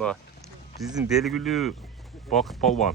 Mına bizim belgili Bakıt Palvan.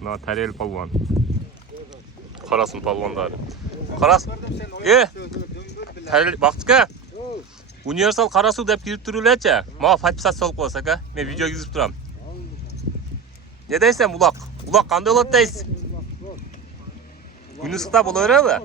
Mına Terel Palvan. Karasın palvanları. Karas. Terel baktık ha. Universal Karasu dep girip duruyorlar. Ma fatpisat salıp olsak ha. Men video gizip duram. Ne deysen Ulak? Ulak kanday olat deysin? Gün ısıkta buluyor öyle mi?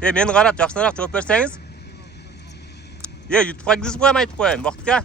Meni qarab жақсырақ cevap verseniz. YouTube'a gidip koyayım aytıp koyayım. Baktık ha.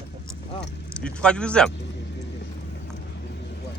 YouTube'a gidip.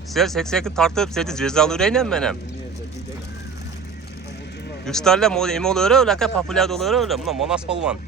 Sen 82 tartıp seni cezalı öğrenim benim. Yükstarlar mı emi oluyor öyle ki popüler oluyor öyle. Buna Manas Palvan.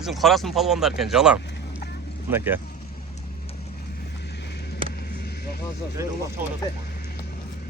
Bizim Karasın Palvan derken jalan. Buna ki.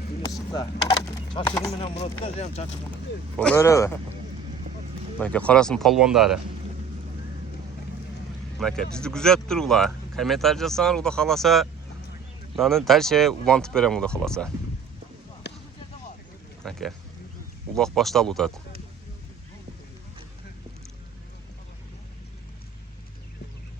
Gün ısıkta. Çarçırım menen bunu tutacağım çarçırım. Oluyor öyle. Buna ki Karasın Palvanları. Buna ki bizi güzel dururlar. Kıymet harcasan o da kalasa. Yani her şeye ulantıp verem o da kalasa. Buna ki. Ulak başta ulat.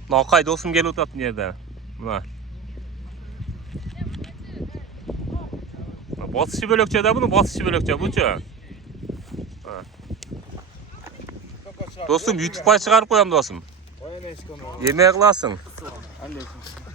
Nakay dostum gel utat nerede? Buna. Batışı bölükçe de bunu, batışı bölükçe bu çö. Dostum YouTube'a çıkarıp koyam dostum. Yemeğe kılasın.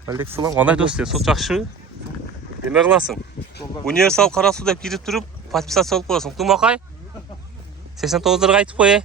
Aleykümselam. Qanday dost, soç yaxşı. Yemeğe kılasın. Universal Karasu dep girip durup, fatpisat salıp koyasın. Tum bakay. 89'ları aytıp koy.